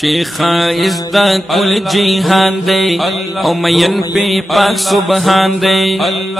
چی خائز دا کل جیہان دے او مین پی پاک سبحان دے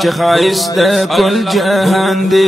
چی خائز دا کل جہان دے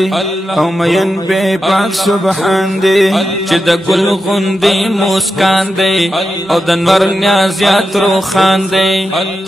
او مین پی پاک سبحان دے چی دا گل غندے مسکان دے او دا نور نیازیات روخان دے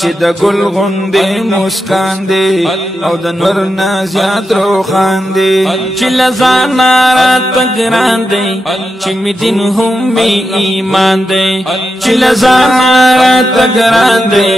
چی دا گل غندے مسکان دے او دا نور نیازیات روخان دے چی لزانا را تگران دے چی می دن ہم می ایمان دے چی لزانا را تگران دے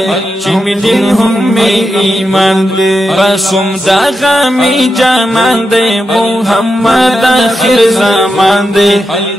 چی می دن ہم می ایمان دے بسم دا غامی جانان دے محمد آخر زمان دے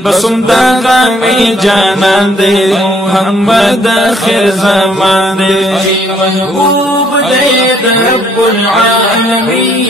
بسم دا غامی جانان دے محمد آخر زمان دے محبوب دے رب العالمین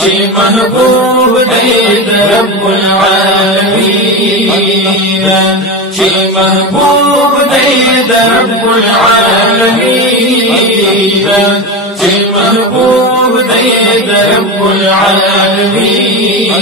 چی محبوب دے رب العالمین چی محبوب دے رب العالمین چی محبوب دے رب العالمین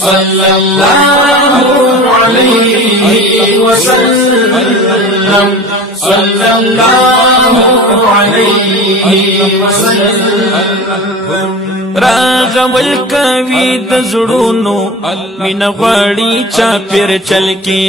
صلی اللہ علیہ وسلم صلی اللہ علیہ وسلم راغول کوي د زړونو مینا غواړي چا پیر چل کې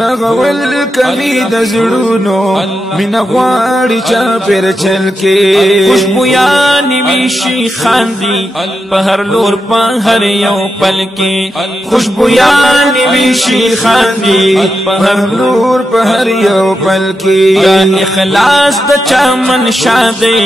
راغول کوي د زړونو مینا غواړي چا پیر چل کې خوشبويان ویشي خاندي په هر لور په هر یو پل کې خوشبويان ویشي خاندي په هر لور په هر یو پل کې اخلاص د چمن شاده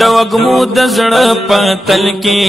د وګمو د زړه پتل کې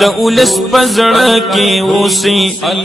د اولس پزړه کې اوسي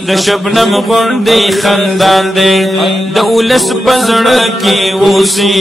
د شبنم غوندې خندان دې د اولس پزړه کې اوسي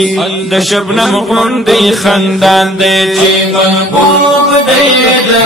د شبنم غوندې خندان دې چې محبوب دې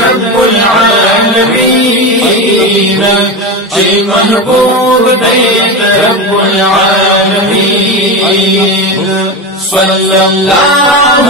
رب العالمین چې محبوب دې رب العالمین صلی اللہ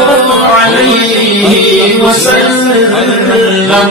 علیہ وسلم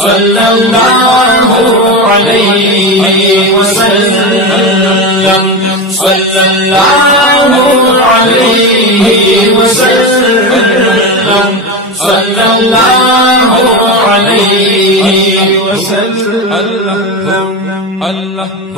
صلی اللہ علیہ وسلم صلی اللہ علیہ وسلم صلی اللہ علیہ وسلم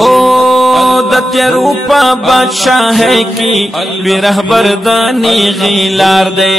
او دتیا روپا بادشاہ ہے کی لوی رہبر دانی غیلار دے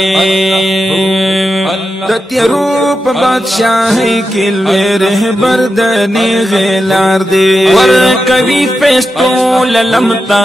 دتیا روپا بادشاہ ہے کی لوی رہبر دانی غیلار دے ور کبھی پیستول لمتا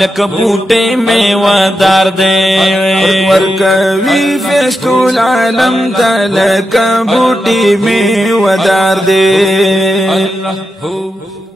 لکبوٹے میں وادار دے ور کبھی پیستول لمتا لکبوٹے میں وادار دے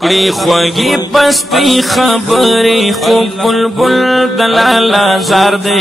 کڑی خوگی پستی خبری خوب بلبل دلالا زار دے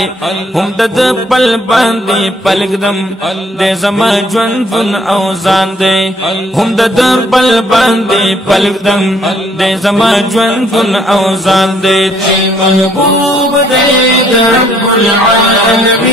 ہم دد پل باندے پلگدم دے زما جوندن اوزان دے ہم دد پل باندے پلگدم دے زما جوندن اوزان دے چی محبوب دے رب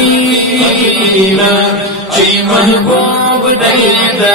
العالمین چی محبوب دے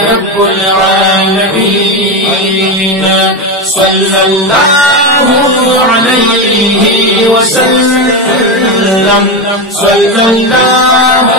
رب العالمین صلی اللہ علیہ وسلم صلی اللہ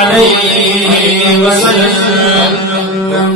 علیہ وسلم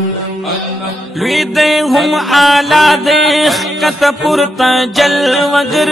لوی دے ہم آلہ دیکھ کت پورتا جل وگر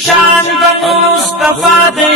شان دا مصطفیٰ دے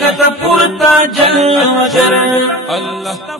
کت پورتا جل وگر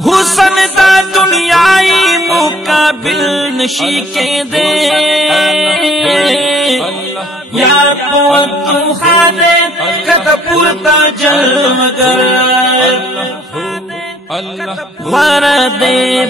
حسن دا دنیای مقابل نشی کے دے یا پوتو خادے کت پورتا جل وگر غرض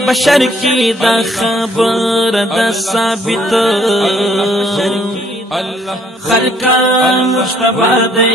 بشر کی دا خبر دا ثابت خلقا مشتبہ دے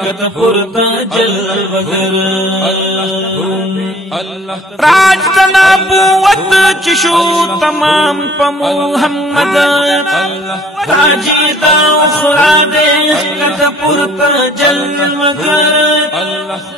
کت پورتا جل وگر راج دا نبوت چشو تمام پا محمد تاجی دا اخرا دے کت پورتا جل وگر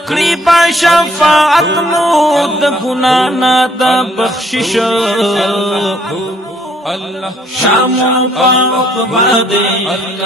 قریبا شفاعت مود گنانا دا بخشش شامو پاک دے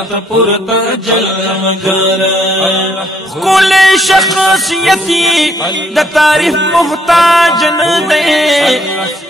تپورتا جلوگر کل شخصیتی دا تعریف محتاج ندے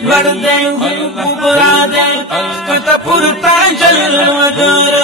لردے کبرا دے تپورتا جلوگر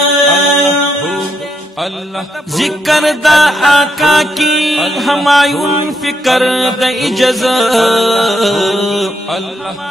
ذکر دا آقا کی ہمایون فکر دا اجز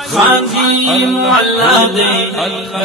خاضی معلا دے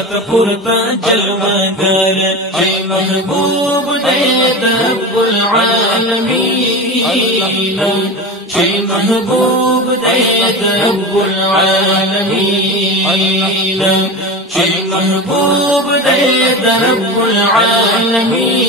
تپورتا جلوگر اے محبوب دے رب العالمین اے محبوب دے رب العالمین اے محبوب دے رب العالمین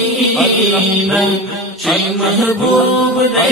محبوب دے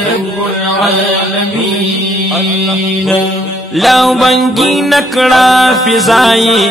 رب العالمین لاو بنگی نکڑا فضائی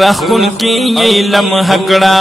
رخ کن کی یہ لمحہ کڑا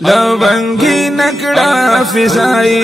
لو بنگی نکڑا فضائی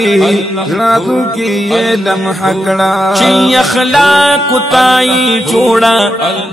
راتو کی یہ لمحہ کڑا چی اخلاق تائی چوڑا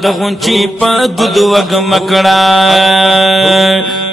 دغنچی پا دود وگ مکڑا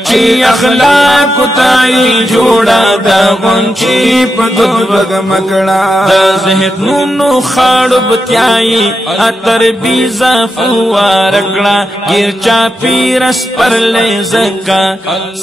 چی اخلاق تائی جوڑا دغنچی پا دود وگ مکڑا دا زہد نونو خاڑب تیائی اتر بیزا فوارکڑا گیر چاپی رس پر لے زکا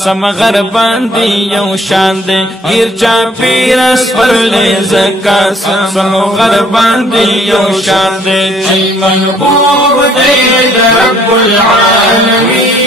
سمغر باندی یو شاندے گیر چاپی رس پر لے زکا سمغر باندی یو شاندے چی محبوب دے رب العالمین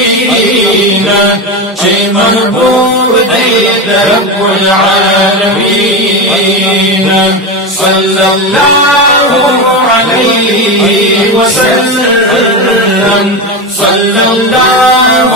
چی محبوب دے رب العالمین صلی اللہ علیہ وسلم صلی اللہ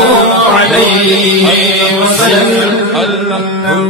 علیہ وسلم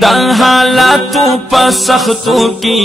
دا حالاتو پا سختو کی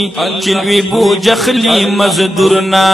چلوی بو جخلی مزدورنا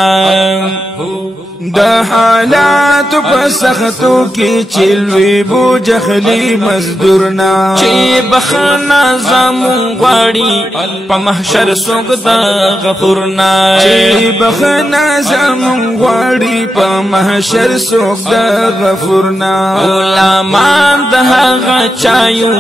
دا حالات پا سختو کی چلوی بو جخلی مزدورنا چی بخانا زامون غاڑی پا محشر سوگ دا غفورنا چی بخانا زامون غاڑی پا محشر سوگ دا غفورنا غلامان دا غا چایو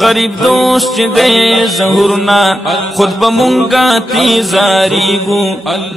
غریب دوست دے ظہورنا خود بمونگا تیزاری گو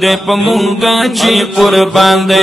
دے پا مونگا چی قربان دے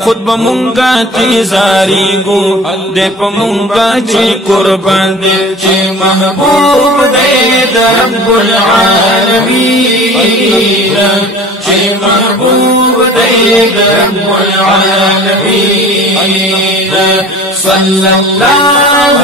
خود بمونگا تیزاری گو دے پا مونگا چی قربان دے چی محبوب دے رب العالمین چی محبوب دے رب العالمین صلی اللہ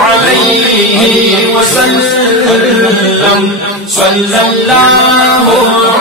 علیہ وسلم صلی اللہ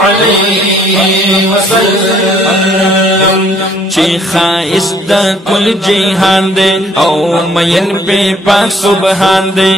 علیہ وسلم چی خائص دا کل جیہان دے او مین پہ پاک سبحان دے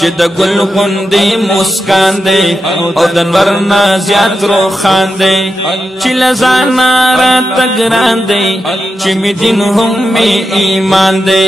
چی دا گل غندے مسکان دے او دا نورنا زیاد روخان دے چی لزانا را تگران دے چی می دن ہم میں ایمان دے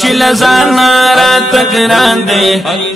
چی لزانا را تگران دے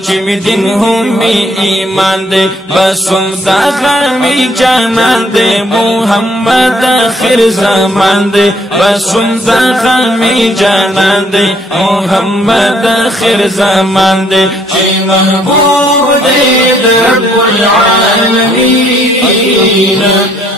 چی می دن ہم میں ایمان دے بسم دا غمی جانان دے محمد آخر زمان دے بسم دا غمی جانان دے محمد آخر زمان دے چی محبوب دے رب العالمین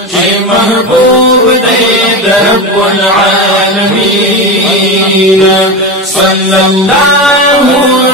چی محبوب دے رب العالمین صلی اللہ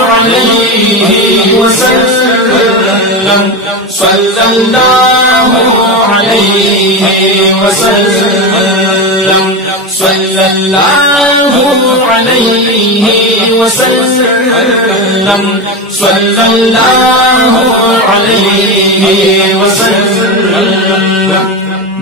علیہ وسلم صلی اللہ علیہ وسلم صلی اللہ علیہ وسلم صلی اللہ علیہ وسلم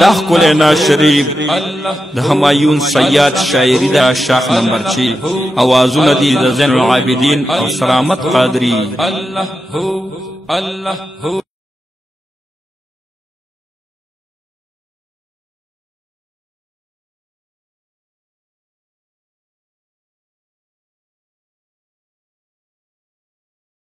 دا کل ناز شریف دا ہمایون سیاد شاعری دا شاخ نمبر 6 آوازو ندی دا زین العابدین اور سلامت قادری